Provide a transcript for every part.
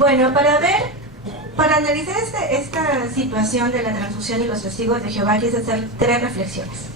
Bueno, para analizar esta situación de la transfusión y los testigos de Jehová, quise hacer 3 reflexiones.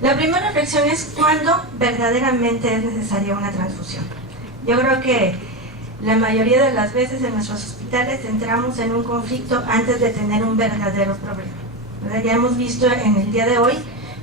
La primera reflexión es cuándo verdaderamente es necesaria una transfusión. Yo creo que la mayoría de las veces en nuestros hospitales entramos en un conflicto antes de tener un verdadero problema, ¿verdad? Ya hemos visto en el día de hoy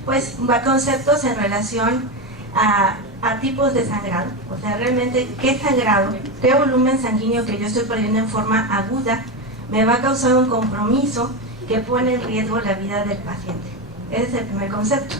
pues conceptos en relación a tipos de sangrado, o sea, realmente qué sangrado, qué volumen sanguíneo que yo estoy perdiendo en forma aguda me va a causar un compromiso que pone en riesgo la vida del paciente. Ese es el primer concepto.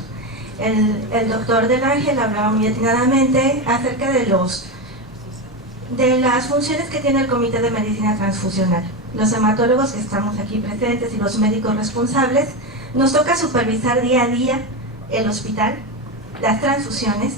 El doctor Del Ángel hablaba muy atinadamente acerca de las funciones que tiene el Comité de Medicina Transfusional. Los hematólogos que estamos aquí presentes y los médicos responsables nos toca supervisar día a día el hospital, las transfusiones,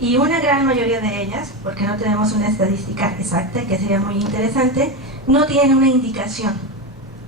y una gran mayoría de ellas, porque no tenemos una estadística exacta que sería muy interesante, no tienen una indicación.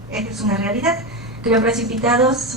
Esa es una realidad. Crioprecipitados,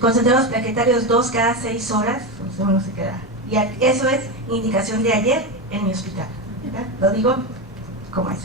concentrados plaquetarios 2 cada 6 horas, pues uno se queda. Y eso es indicación de ayer en mi hospital, ¿verdad? Lo digo como es.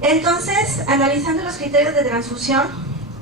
Entonces, analizando los criterios de transfusión,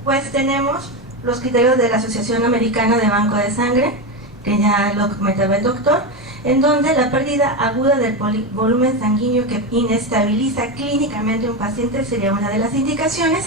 pues tenemos los criterios de la Asociación Americana de Banco de Sangre, que ya lo comentaba el doctor, en donde la pérdida aguda del volumen sanguíneo que inestabiliza clínicamente un paciente sería una de las indicaciones,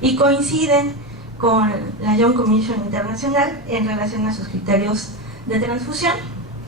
y coinciden con la Young Commission Internacional en relación a sus criterios de transfusión: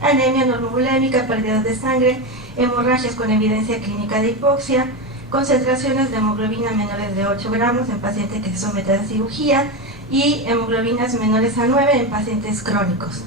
anemia normobulémica, pérdidas de sangre, hemorragias con evidencia clínica de hipoxia, concentraciones de hemoglobina menores de 8 gramos en pacientes que se someten a cirugía y hemoglobinas menores a 9 en pacientes crónicos.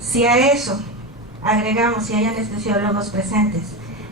Si a eso agregamos, si hay anestesiólogos presentes,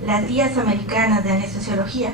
las guías americanas de anestesiología,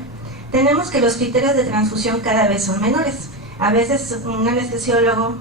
tenemos que los criterios de transfusión cada vez son menores. A veces un anestesiólogo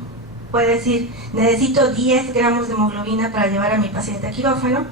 puede decir, necesito 10 gramos de hemoglobina para llevar a mi paciente a quirófano,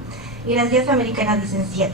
y las guías americanas dicen 7.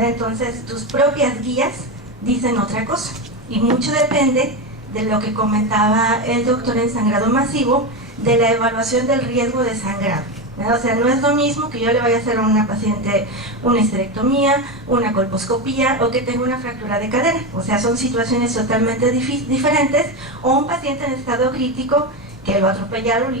Entonces tus propias guías dicen otra cosa, y mucho depende de lo que comentaba el doctor en sangrado masivo, de la evaluación del riesgo de sangrado. O sea, no es lo mismo que yo le vaya a hacer a una paciente una histerectomía, una colposcopía, o que tenga una fractura de cadera. O sea, son situaciones totalmente diferentes, o un paciente en estado crítico que lo atropellaron y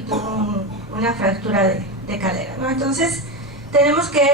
tuvo una fractura de cadera, ¿no? Entonces, tenemos que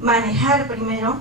manejar primero,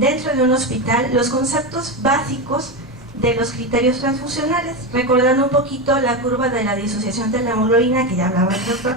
dentro de un hospital, los conceptos básicos de los criterios transfusionales, recordando un poquito la curva de la disociación de la hemoglobina, que ya hablaba el doctor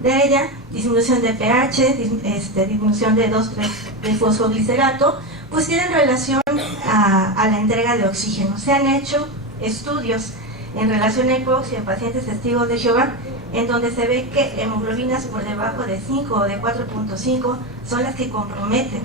de ella, disminución de pH, disminución de 2,3 de fosfoglicerato, pues tienen relación a la entrega de oxígeno. Se han hecho estudios en relación a hipoxia en pacientes testigos de Jehová, en donde se ve que hemoglobinas por debajo de 5 o de 4,5 son las que comprometen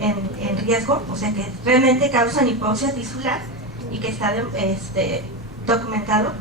en riesgo, o sea que realmente causan hipoxia tisular, y que está documentado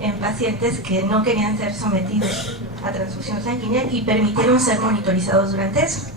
en pacientes que no querían ser sometidos a transfusión sanguínea y permitieron ser monitorizados durante eso.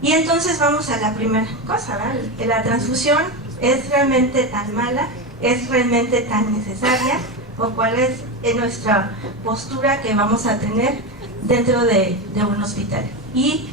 Y entonces vamos a la primera cosa, ¿verdad? ¿La transfusión es realmente tan mala? ¿Es realmente tan necesaria? ¿O cuál es nuestra postura que vamos a tener dentro de un hospital? Y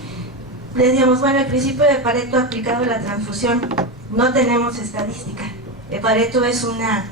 decíamos, bueno, el principio de Pareto aplicado a la transfusión, no tenemos estadística. Pareto es una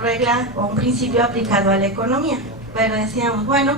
regla o un principio aplicado a la economía, pero decíamos, bueno,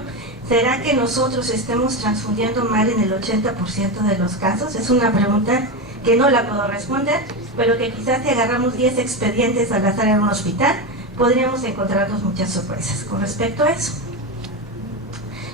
¿será que nosotros estemos transfundiendo mal en el 80% de los casos? Es una pregunta que no la puedo responder, pero que quizás si agarramos 10 expedientes al azar en un hospital, podríamos encontrarnos muchas sorpresas con respecto a eso.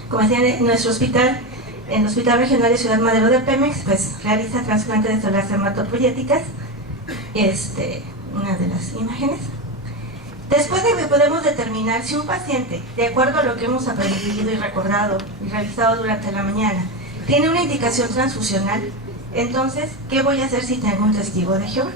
Como decían, en nuestro hospital, en el Hospital Regional de Ciudad Madero de Pemex, pues realiza trasplantes de células hematopoyéticas, una de las imágenes. Después de que podemos determinar si un paciente, de acuerdo a lo que hemos aprendido y recordado y revisado durante la mañana, tiene una indicación transfusional, entonces, ¿qué voy a hacer si tengo un testigo de Jehová?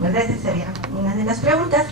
¿Verdad? Esa sería una de las preguntas.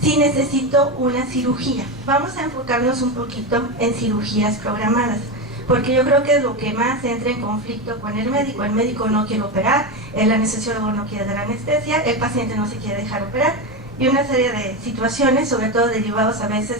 Si necesito una cirugía, vamos a enfocarnos un poquito en cirugías programadas, porque yo creo que es lo que más entra en conflicto con el médico no quiere operar, el anestesiólogo no quiere dar anestesia, el paciente no se quiere dejar operar, y una serie de situaciones, sobre todo derivados a veces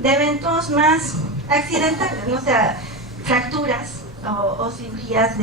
de eventos más accidentales, ¿no? O sea, fracturas o cirugías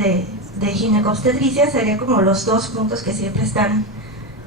de ginecobstetricia serían como los dos puntos que siempre están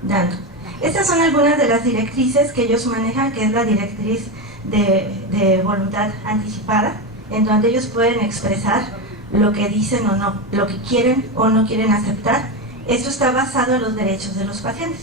dando. Estas son algunas de las directrices que ellos manejan, que es la directriz de voluntad anticipada, en donde ellos pueden expresar lo que dicen o no, lo que quieren o no quieren aceptar. Esto está basado en los derechos de los pacientes.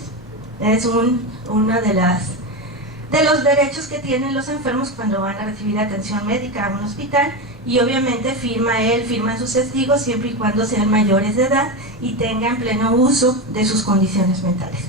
Es uno de los derechos que tienen los enfermos cuando van a recibir atención médica a un hospital, y obviamente firman sus testigos siempre y cuando sean mayores de edad y tengan pleno uso de sus condiciones mentales.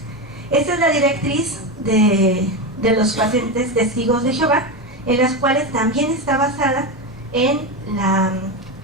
Esta es la directriz de los pacientes testigos de Jehová, en las cuales también está basada en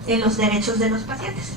los derechos de los pacientes.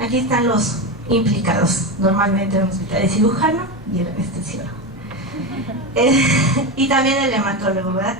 Aquí están los implicados, normalmente el hospital de cirujano y el anestesiólogo. Y también el hematólogo, ¿verdad?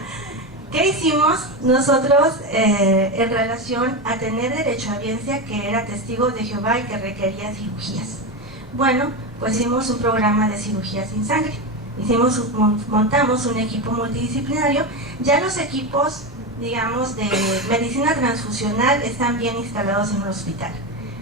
¿Qué hicimos nosotros en relación a tener derecho a audiencia que era testigo de Jehová y que requería cirugías? Bueno, pues hicimos un programa de cirugía sin sangre. Montamos un equipo multidisciplinario. Ya los equipos, digamos, de medicina transfusional están bien instalados en un hospital.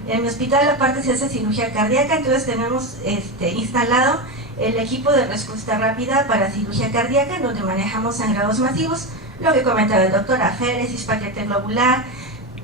En mi hospital aparte se hace cirugía cardíaca, entonces tenemos instalado el equipo de respuesta rápida para cirugía cardíaca, donde manejamos sangrados masivos, lo que comentaba el doctor, aféresis, paquete globular,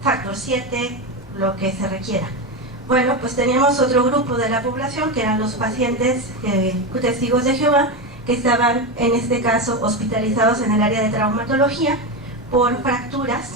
factor 7, lo que se requiera. Bueno, pues teníamos otro grupo de la población, que eran los pacientes testigos de Jehová, que estaban en este caso hospitalizados en el área de traumatología por fracturas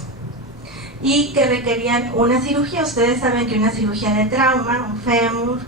y que requerían una cirugía. Ustedes saben que una cirugía de trauma, un fémur,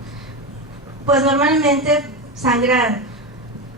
pues normalmente sangran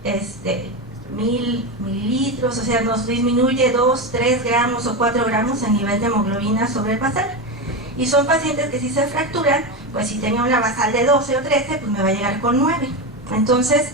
1000 mililitros, o sea, nos disminuye 2, 3 gramos o 4 gramos el nivel de hemoglobina sobre el basal. Y son pacientes que si se fracturan, pues si tenía una basal de 12 o 13, pues me va a llegar con 9. Entonces,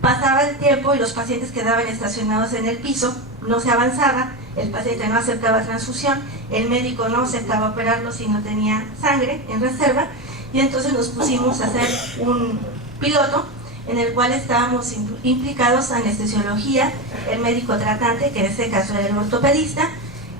pasaba el tiempo y los pacientes quedaban estacionados en el piso, no se avanzaba, el paciente no aceptaba transfusión, el médico no aceptaba operarlo si no tenía sangre en reserva, y entonces nos pusimos a hacer un piloto en el cual estábamos implicados anestesiología, el médico tratante, que en este caso era el ortopedista,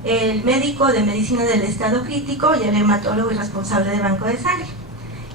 el médico de medicina del estado crítico y el hematólogo y responsable de banco de sangre.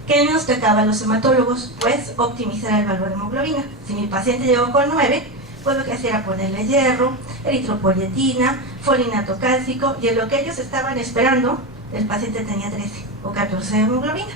¿Qué nos tocaba a los hematólogos? Pues optimizar el valor de hemoglobina. Si mi paciente llegó con 9, pues lo que hacía era ponerle hierro, eritropoyetina, folinato cálcico, y en lo que ellos estaban esperando, el paciente tenía 13 o 14 de hemoglobina.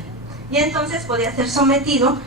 Y entonces podía ser sometido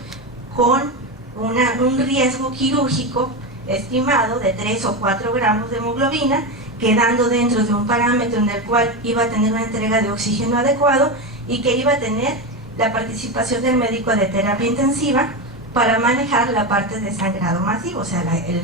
con un riesgo quirúrgico estimado de 3 o 4 gramos de hemoglobina, quedando dentro de un parámetro en el cual iba a tener una entrega de oxígeno adecuado y que iba a tener la participación del médico de terapia intensiva para manejar la parte de sangrado masivo, o sea, el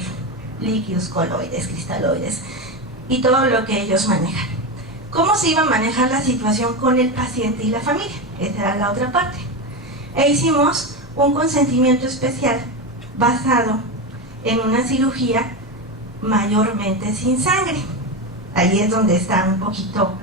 líquidos, coloides, cristaloides y todo lo que ellos manejan. ¿Cómo se iba a manejar la situación con el paciente y la familia? Esa era la otra parte. E hicimos un consentimiento especial basado en una cirugía mayormente sin sangre. Ahí es donde está un poquito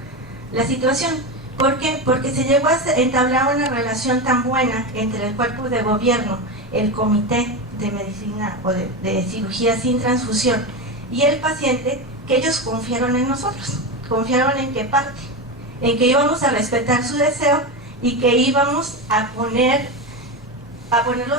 la situación. ¿Por qué? Porque se llegó a entablar una relación tan buena entre el cuerpo de gobierno, el comité de medicina o de cirugía sin transfusión y el paciente, que ellos confiaron en nosotros. ¿Confiaron en qué parte? En que íbamos a respetar su deseo y que íbamos a ponerlos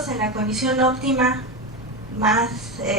en la condición óptima más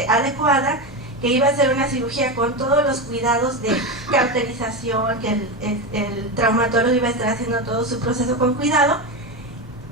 adecuada, que iba a ser una cirugía con todos los cuidados de cauterización, que el traumatólogo iba a estar haciendo todo su proceso con cuidado,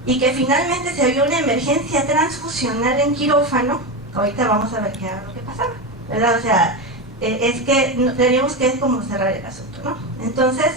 y que finalmente si había una emergencia transfusional en quirófano, ahorita vamos a ver qué era lo que pasaba, ¿verdad? O sea, es que teníamos que como cerrar el asunto, ¿no? Entonces,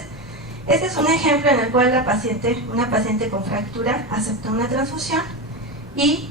este es un ejemplo en el cual una paciente con fractura aceptó una transfusión y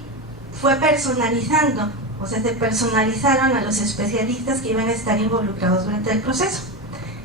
fue personalizando. O sea, se personalizaron a los especialistas que iban a estar involucrados durante el proceso.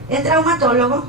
El traumatólogo,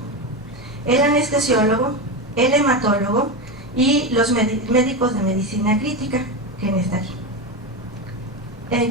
el anestesiólogo, el hematólogo y los médicos de medicina crítica, que están aquí.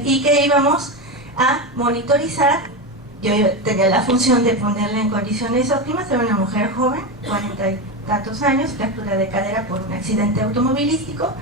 Y que íbamos a monitorizar. Yo tenía la función de ponerla en condiciones óptimas. Era una mujer joven, 40 y tantos años, fractura de cadera por un accidente automovilístico.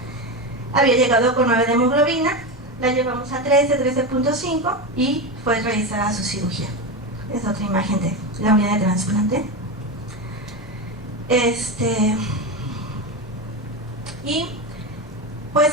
Había llegado con 9 de hemoglobina. La llevamos a 13.5 y fue realizada su cirugía. Es otra imagen de la unidad de trasplante. Y pues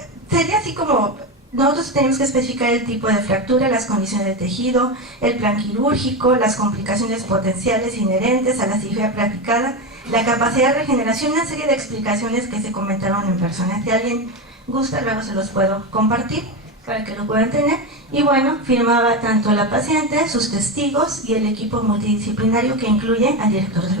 sería así como nosotros tenemos que especificar el tipo de fractura, las condiciones del tejido, el plan quirúrgico, las complicaciones potenciales inherentes a la cirugía practicada, la capacidad de regeneración, una serie de explicaciones que se comentaron en persona. Si alguien gusta, luego se los puedo compartir para que lo puedan tener. Y bueno, firmaba tanto la paciente, sus testigos y el equipo multidisciplinario que incluye al director del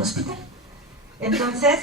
hospital. Entonces,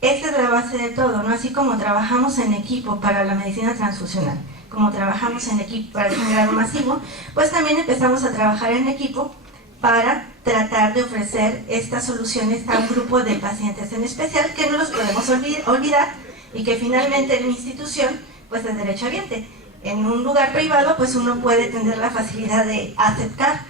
esta es la base de todo, ¿no? Así como trabajamos en equipo para la medicina transfusional, como trabajamos en equipo para el sangrado masivo, pues también empezamos a trabajar en equipo para tratar de ofrecer estas soluciones a un grupo de pacientes en especial que no los podemos olvidar y que finalmente en mi institución pues es derechohabiente. En un lugar privado pues uno puede tener la facilidad de aceptar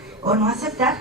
o no aceptar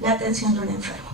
la atención de un enfermo.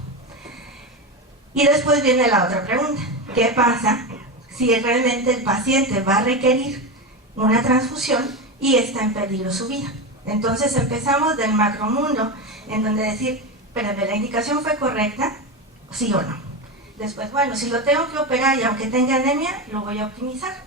Y después viene la otra pregunta, ¿qué pasa si realmente el paciente va a requerir una transfusión y está en peligro su vida? Entonces empezamos del macromundo, en donde decir, pero ¿la indicación fue correcta? ¿Sí o no? Después, bueno, si lo tengo que operar y aunque tenga anemia, lo voy a optimizar.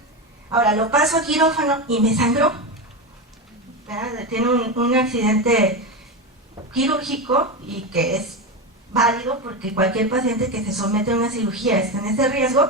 Ahora, lo paso a quirófano y me sangró. Tiene un accidente quirúrgico y que es válido porque cualquier paciente que se somete a una cirugía está en ese riesgo.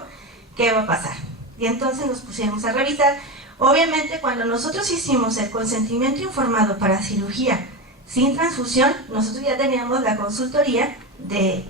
¿Qué va a pasar? Y entonces nos pusimos a revisar. Obviamente, cuando nosotros hicimos el consentimiento informado para cirugía sin transfusión, nosotros ya teníamos la consultoría de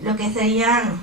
lo que serían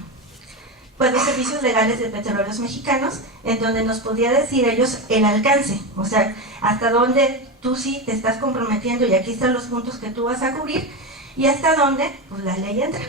pues, los servicios legales de Petróleos Mexicanos, en donde nos podía decir ellos el alcance, o sea, hasta dónde tú sí te estás comprometiendo y aquí están los puntos que tú vas a cubrir y hasta dónde pues, la ley entra,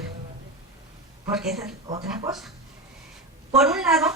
porque esa es otra cosa. Por un lado,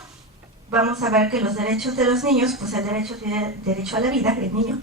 vamos a ver que los derechos de los niños, pues el derecho tiene derecho a la vida, el niño,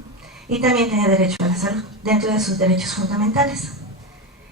y también tiene derecho a la salud, dentro de sus derechos fundamentales.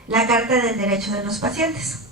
La Carta del Derecho de los Pacientes,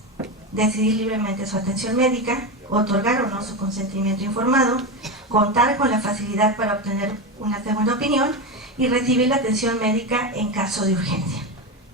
decidir libremente su atención médica, otorgar o no su consentimiento informado, contar con la facilidad para obtener una segunda opinión y recibir la atención médica en caso de urgencia.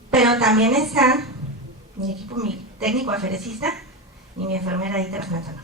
Pero también están mi equipo, mi técnico aferesista y mi enfermera internacional.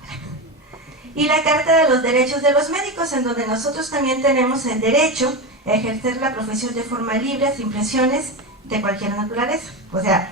Y la Carta de los Derechos de los Médicos, en donde nosotros también tenemos el derecho a ejercer la profesión de forma libre, sin presiones de cualquier naturaleza. O sea,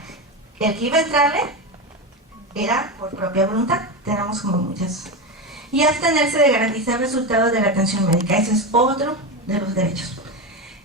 el que iba a entrarle era por propia voluntad, tenemos como muchas. Y abstenerse de garantizar resultados de la atención médica, ese es otro de los derechos.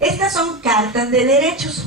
Estas son cartas de derechos.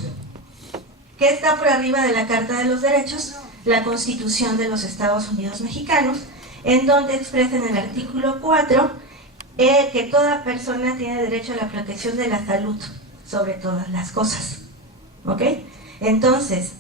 ¿Qué está por arriba de la Carta de los Derechos? La Constitución de los Estados Unidos Mexicanos, en donde expresa en el artículo 4 que toda persona tiene derecho a la protección de la salud sobre todas las cosas. ¿Ok? Entonces,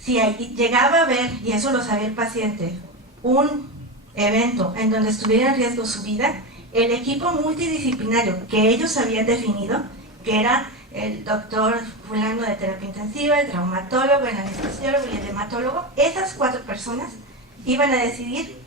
si llegaba a haber, y eso lo sabía el paciente, un evento en donde estuviera en riesgo su vida, el equipo multidisciplinario que ellos habían definido, que era el doctor fulano de terapia intensiva, el traumatólogo, el anestesiólogo y el hematólogo, esas 4 personas iban a decidir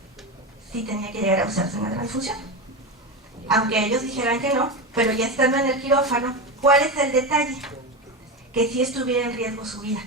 si tenía que llegar a usarse una transfusión. Aunque ellos dijeran que no, pero ya estando en el quirófano, ¿cuál es el detalle? Que sí estuviera en riesgo su vida.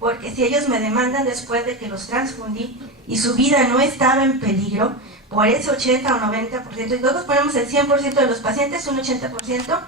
Porque si ellos me demandan después de que los transfundí y su vida no estaba en peligro, por ese 80 o 90%, y nosotros ponemos el 100% de los pacientes, un 80%,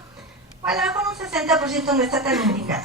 a lo mejor un 60% no está tan indicado.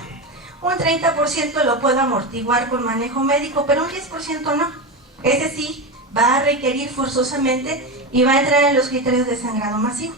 Un 30% lo puedo amortiguar con manejo médico, pero un 10% no. Ese sí va a requerir forzosamente y va a entrar en los criterios de sangrado masivo.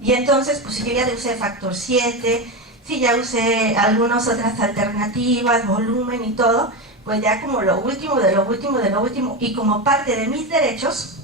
Y entonces, pues si yo ya usé factor 7, si ya usé algunas otras alternativas, volumen y todo, pues ya como lo último de lo último de lo último, y como parte de mis derechos,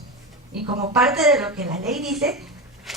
y como parte de lo que la ley dice,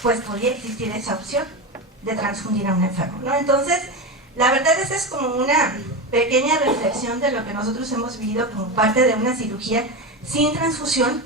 pues podría existir esa opción de transfundir a un enfermo, ¿no? Entonces, la verdad esa es como una pequeña reflexión de lo que nosotros hemos vivido como parte de una cirugía sin transfusión.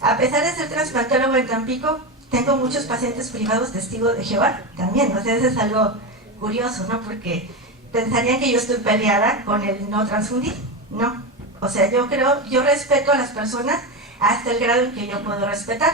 A pesar de ser trasplantólogo en Tampico, tengo muchos pacientes privados testigos de Jehová también, o sea, eso es algo curioso, ¿no? Porque pensarían que yo estoy peleada con el no transfundir, no. O sea, yo respeto a las personas hasta el grado en que yo puedo respetar.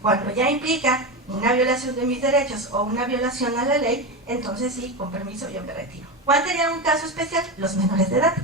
Cuando ya implica una violación de mis derechos o una violación a la ley, entonces sí, con permiso, yo me retiro. ¿Cuál sería un caso especial? Los menores de edad,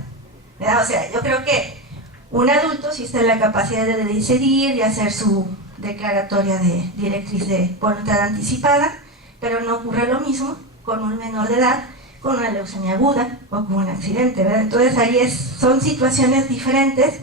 ¿verdad? O sea, yo creo que Un adulto sí está en la capacidad de decidir y hacer su declaratoria de directriz de voluntad anticipada, pero no ocurre lo mismo con un menor de edad, con una leucemia aguda o con un accidente, ¿verdad? Entonces ahí son situaciones diferentes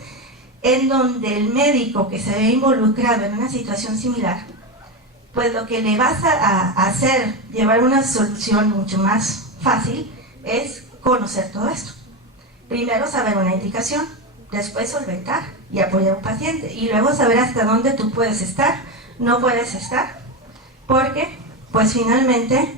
en donde el médico que se ve involucrado en una situación similar, pues lo que le vas a hacer llevar una solución mucho más fácil es conocer todo esto. Primero saber una indicación, después solventar y apoyar a un paciente, y luego saber hasta dónde tú puedes estar, no puedes estar, porque pues finalmente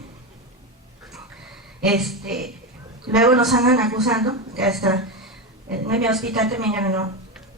luego nos andan acusando, que hasta en mi hospital también ganó,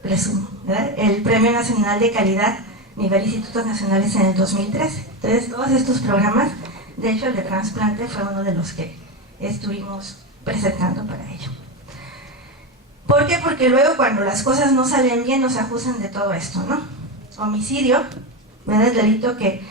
presumo, ¿verdad?, el Premio Nacional de Calidad nivel Institutos Nacionales en el 2013. Entonces todos estos programas, de hecho el de trasplante fue uno de los que estuvimos presentando para ello. ¿Por qué? Porque luego cuando las cosas no salen bien nos acusan de todo esto, ¿no? Homicidio, ¿verdad?, el delito que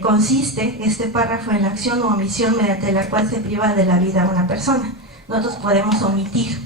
consiste este párrafo en la acción o omisión mediante la cual se priva de la vida a una persona. Nosotros podemos omitir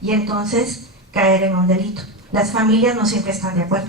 y entonces caer en un delito. Las familias no siempre están de acuerdo,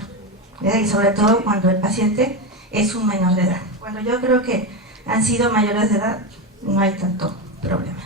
¿verdad?, y sobre todo cuando el paciente es un menor de edad. Cuando yo creo que han sido mayores de edad, no hay tanto problema.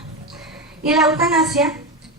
Y la eutanasia,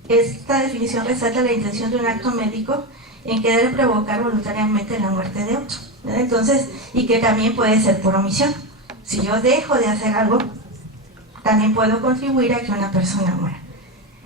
esta definición resalta la intención de un acto médico en querer provocar voluntariamente la muerte de otro, ¿verdad? Entonces, y que también puede ser por omisión. Si yo dejo de hacer algo, también puedo contribuir a que una persona muera.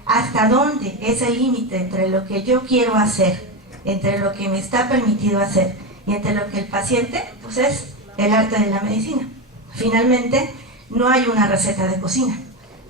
¿Hasta dónde es el límite entre lo que yo quiero hacer, entre lo que me está permitido hacer y entre lo que el paciente? Pues es el arte de la medicina. Finalmente, no hay una receta de cocina.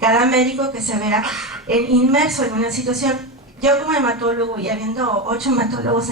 Cada médico que se verá inmerso en una situación, yo como hematólogo y habiendo 8 hematólogos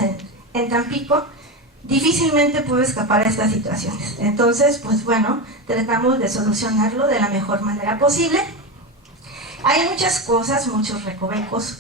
en Tampico, difícilmente puedo escapar a estas situaciones. Entonces, pues bueno, tratamos de solucionarlo de la mejor manera posible. Hay muchas cosas, muchos recovecos.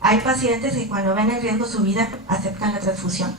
Hay pacientes que cuando ven en riesgo su vida aceptan la transfusión.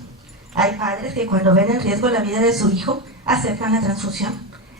Hay padres que cuando ven en riesgo la vida de su hijo aceptan la transfusión.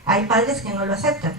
Hay padres que no lo aceptan.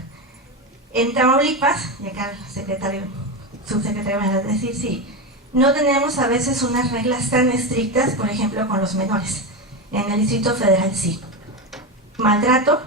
En Tamaulipas, y acá el subsecretario me va a decir, sí, no tenemos a veces unas reglas tan estrictas, por ejemplo, con los menores. En el Distrito Federal sí. Maltrato,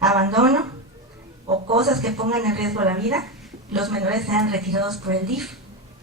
abandono o cosas que pongan en riesgo la vida, los menores sean retirados por el DIF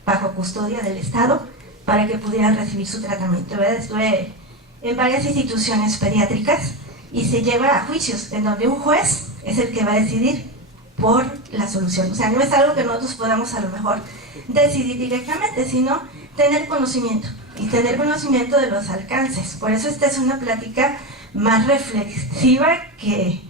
bajo custodia del Estado para que pudieran recibir su tratamiento. Estuve en varias instituciones pediátricas y se lleva a juicios en donde un juez es el que va a decidir por la solución. O sea, no es algo que nosotros podamos a lo mejor decidir directamente, sino tener conocimiento y tener conocimiento de los alcances. Por eso esta es una plática más reflexiva que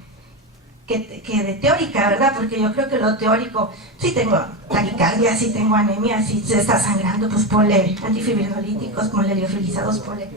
de teórica, ¿verdad? Porque yo creo que lo teórico, si tengo taquicardia, si tengo anemia, si se está sangrando, pues ponle antifibrinolíticos, ponle liofilizados, ponle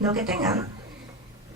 lo que tenga, ¿no?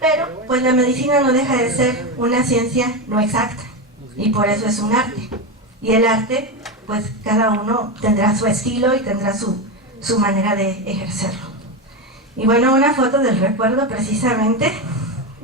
Pero pues la medicina no deja de ser una ciencia no exacta. Y por eso es un arte. Y el arte, pues cada uno tendrá su estilo y tendrá su manera de ejercerlo. Y bueno, una foto del recuerdo precisamente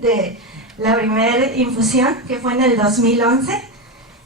de la primera infusión, que fue en el 2011.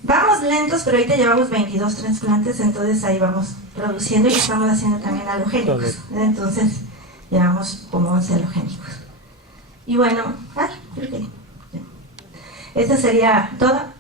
Vamos lentos, pero ahorita llevamos 22 trasplantes, entonces ahí vamos produciendo y estamos haciendo también halogénicos. Entonces llevamos como 11 halogénicos. Y bueno, creo que esta sería toda.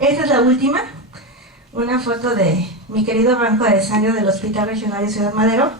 Esta es la última, una foto de mi querido banco de sangre del Hospital Regional de Ciudad Madero,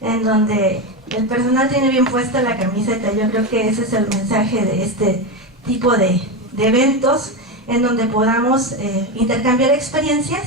en donde el personal tiene bien puesta la camiseta. Yo creo que ese es el mensaje de este tipo de eventos, en donde podamos intercambiar experiencias.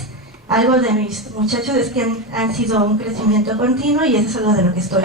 Algo de mis muchachos es que han sido un crecimiento continuo y eso es algo de lo que estoy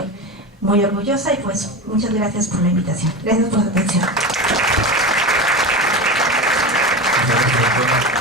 muy orgullosa, y pues muchas gracias por la invitación. Gracias por su atención. Gracias.